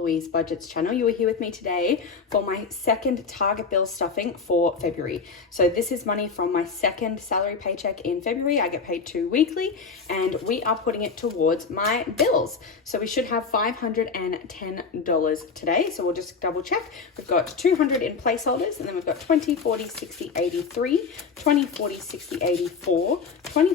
Louise Budgets channel. You are here with me today for my second target bill stuffing for February. So this is money from my second salary paycheck in February. I get paid 2 weekly and we are putting it towards my bills. So we should have $510 today. So we'll just double check. We've got 200 in placeholders and then we've got 20, 40, 60, 83, 20, 40, 60, 84, 20,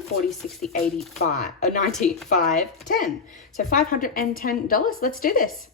40, 60, 85, 95, 10. So $510. Let's do this.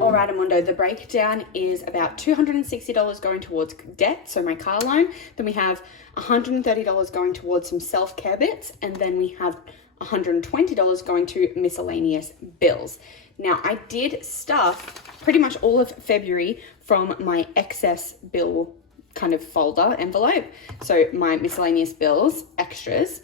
All right, Amundo, the breakdown is about $260 going towards debt, so my car loan. Then we have $130 going towards some self-care bits, and then we have $120 going to miscellaneous bills. Now, I did stuff pretty much all of February from my excess bill kind of folder envelope. So my miscellaneous bills, extras,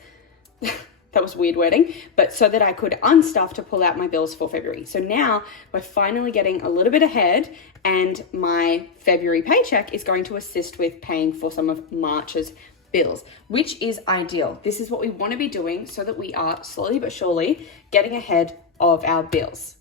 that was weird wording, but so that I could unstuff to pull out my bills for February. So now we're finally getting a little bit ahead and my February paycheck is going to assist with paying for some of March's bills, which is ideal. This is what we want to be doing so that we are slowly but surely getting ahead of our bills.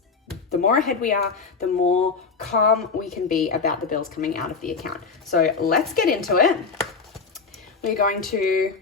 The more ahead we are, the more calm we can be about the bills coming out of the account. So let's get into it. We're going to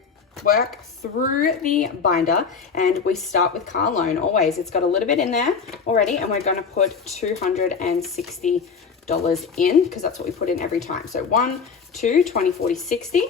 work through the binder and we start with car loan. Always, it's got a little bit in there already and we're going to put $260 in because that's what we put in every time. So 1, 2, 20, 40, 60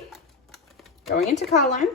going into car loan,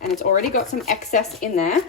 and it's already got some excess in there,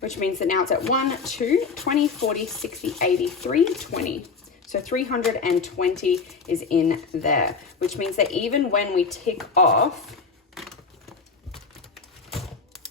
which means that now it's at 1, 2, 20, 40, 60, 83, 20. So 320 is in there, which means that even when we tick off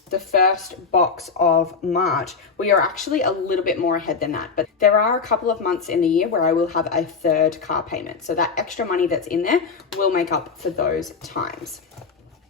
the first box of March, we are actually a little bit more ahead than that. But there are a couple of months in the year where I will have a third car payment. So that extra money that's in there will make up for those times.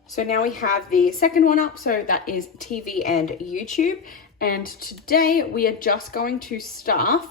So now we have the second one up. So that is TV and YouTube. And today we are just going to staff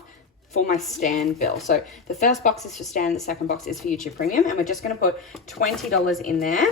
for my Stan bill. So the first box is for Stan, the second box is for YouTube Premium, and we're just going to put $20 in there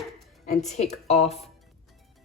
and tick off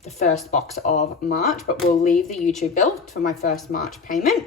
the first box of March, but we'll leave the YouTube bill for my first March payment.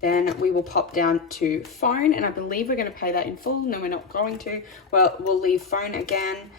Then we will pop down to phone, and I believe we're going to pay that in full. No, we're not going to. Well, we'll leave phone again.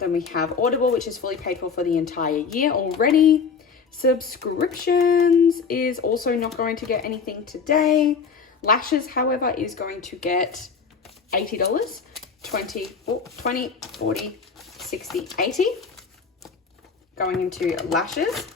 Then we have Audible, which is fully paid for the entire year already. Subscriptions is also not going to get anything today. Lashes, however, is going to get $80, 20, 40, 60, 80 going into lashes,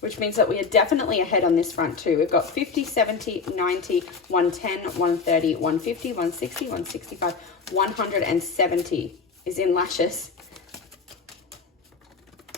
which means that we are definitely ahead on this front too. We've got 50, 70, 90, 110, 130, 150, 160, 165, 170 is in lashes.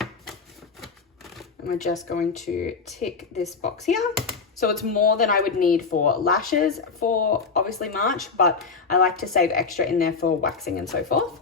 And we're just going to tick this box here. So it's more than I would need for lashes for obviously March, but I like to save extra in there for waxing and so forth.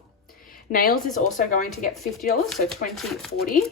Nails is also going to get $50, so 20, 40,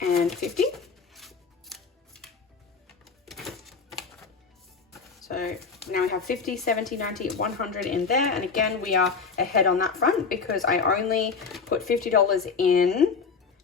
and 50. So now we have 50, 70, 90, 100 in there. And again, we are ahead on that front because I only put $50 in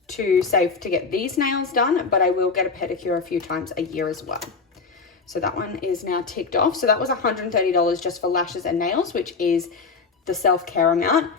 to save to get these nails done, but I will get a pedicure a few times a year as well. So that one is now ticked off. So that was $130 just for lashes and nails, which is the self-care amount.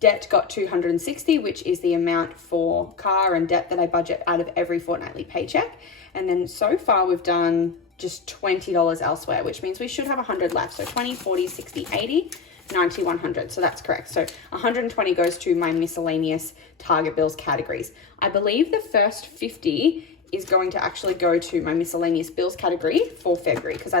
Debt got $260, which is the amount for car and debt that I budget out of every fortnightly paycheck. And then so far we've done just $20 elsewhere, which means we should have 100 left. So 20, 40, 60, 80, 90, 100. So that's correct. So 120 goes to my miscellaneous target bills categories. I believe the first 50 is going to actually go to my miscellaneous bills category for February because I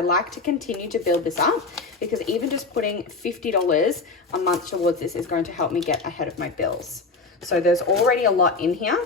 like to continue to build this up because even just putting $50 a month towards this is going to help me get ahead of my bills. So there's already a lot in here,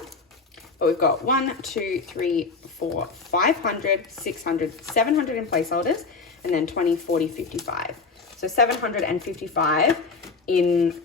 but we've got 1, 2, 3, 4, 500, 600, 700 in placeholders, and then 20, 40, 55. So 755 in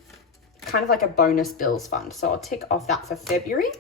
kind of like a bonus bills fund. So I'll tick off that for February.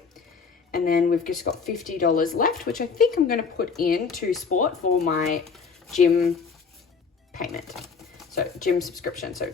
And then we've just got $50 left, which I think I'm going to put into sport for my gym payment. So gym subscription. So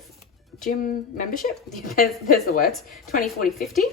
gym membership. There's the words, 20, 40, 50.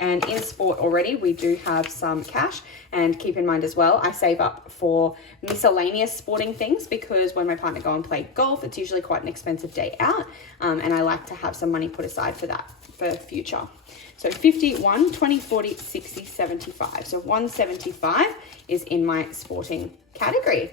And in sport already, we do have some cash. And keep in mind as well, I save up for miscellaneous sporting things because when my partner go and play golf, it's usually quite an expensive day out. And I like to have some money put aside for that for future. So 51, 20, 40, 60, 75. So 175 is in my sporting category.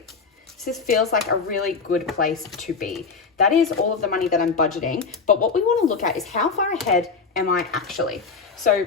This feels like a really good place to be. That is all of the money that I'm budgeting. But what we want to look at is how far ahead am I actually? So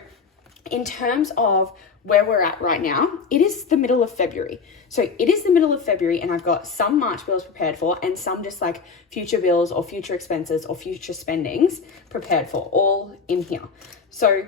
in terms of where we're at right now, it is the middle of February. So it is the middle of February and I've got some March bills prepared for and some just like future bills or future expenses or future spendings prepared for, all in here. So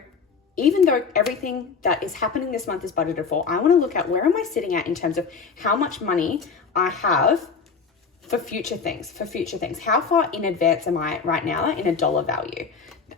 even though everything that is happening this month is budgeted for, I want to look at where am I sitting at in terms of how much money I have for future things, How far in advance am I right now in a dollar value?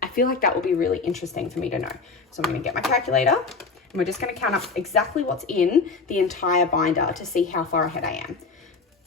I feel like that will be really interesting for me to know. So I'm going to get my calculator and we're just going to count up exactly what's in the entire binder to see how far ahead I am.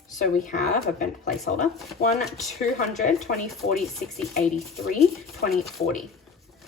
So we have a bent placeholder, 1, 200, 20, 40, 60, 83, 20, 40.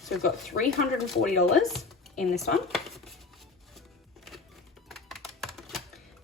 So we've got $340 in this one.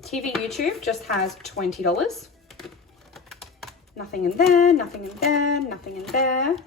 TV YouTube just has $20. Nothing in there, nothing in there, nothing in there.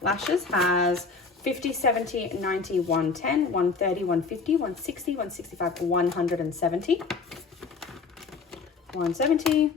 Lashes has 50, 70, 90, 110, 130, 150, 160, 165, 170. 170.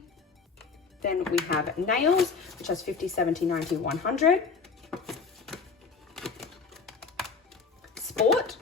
Then we have nails, which has 50, 70, 90, 100. Sport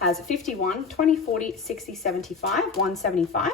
has 51, 20, 40, 60, 75, 175.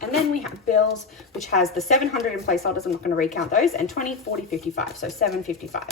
And then we have bills, which has the 700 in placeholders. I'm not going to recount those. And 20, 40, 55. So 755.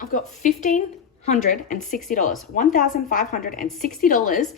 I've got $1,560, $1,560.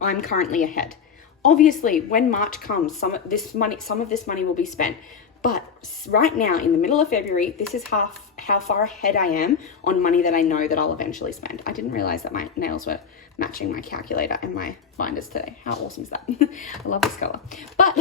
I'm currently ahead. Obviously, when March comes, some of this money will be spent. But right now, in the middle of February, this is how far ahead I am on money that I know that I'll eventually spend. I didn't realize that my nails were matching my calculator and my binders today. How awesome is that? I love this color. But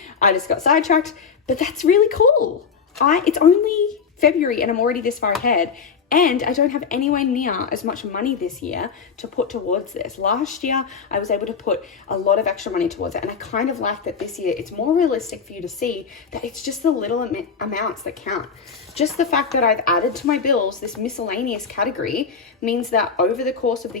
I just got sidetracked. But that's really cool. It's only February and I'm already this far ahead. And I don't have anywhere near as much money this year to put towards this. Last year, I was able to put a lot of extra money towards it. And I kind of like that this year, it's more realistic for you to see that it's just the little amounts that count. Just the fact that I've added to my bills this miscellaneous category means that over the course of the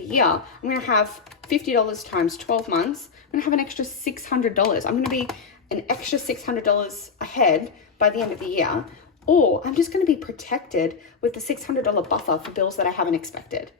year, I'm going to have $50 times 12 months. I'm going to have an extra $600. I'm going to be an extra $600 ahead by the end of the year. Or I'm just going to be protected with the $600 buffer for bills that I haven't expected.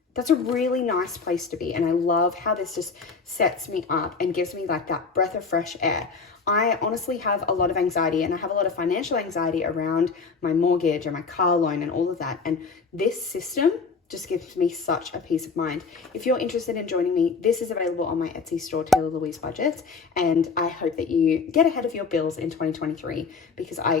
That's a really nice place to be. And I love how this just sets me up and gives me like that breath of fresh air. I honestly have a lot of anxiety and I have a lot of financial anxiety around my mortgage and my car loan and all of that. And this system just gives me such a peace of mind. If you're interested in joining me, this is available on my Etsy store, Taylah Louise Budgets. And I hope that you get ahead of your bills in 2023 because I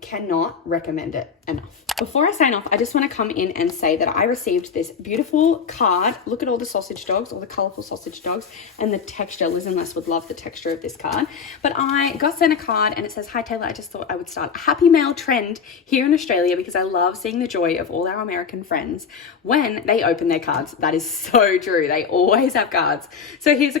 cannot recommend it enough. Before I sign off, I just want to come in and say that I received this beautiful card. Look at all the sausage dogs, all the colorful sausage dogs, and the texture. Liz and Les would love the texture of this card. But I got sent a card and it says, "Hi Taylah, I just thought I would start a happy mail trend here in Australia because I love seeing the joy of all our American friends when they open their cards." That is so true. They always have cards. So here's a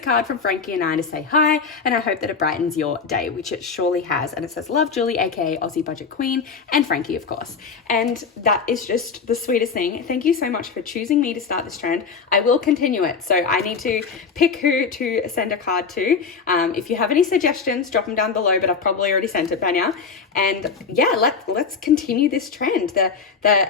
card from Frankie and I to say hi, and I hope that it brightens your day, which it surely has. And it says, "Love Julie, aka Aussie Budget Queen," and Frankie, of course. And that is just the sweetest thing. Thank you so much for choosing me to start this trend. I will continue it. So I need to pick who to send a card to. If you have any suggestions, drop them down below, but I've probably already sent it by now. And yeah, let's continue this trend, the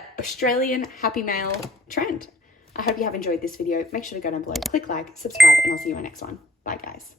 Australian happy mail trend. I hope you have enjoyed this video. Make sure to go down below, click like, subscribe, and I'll see you in my next one. Bye guys.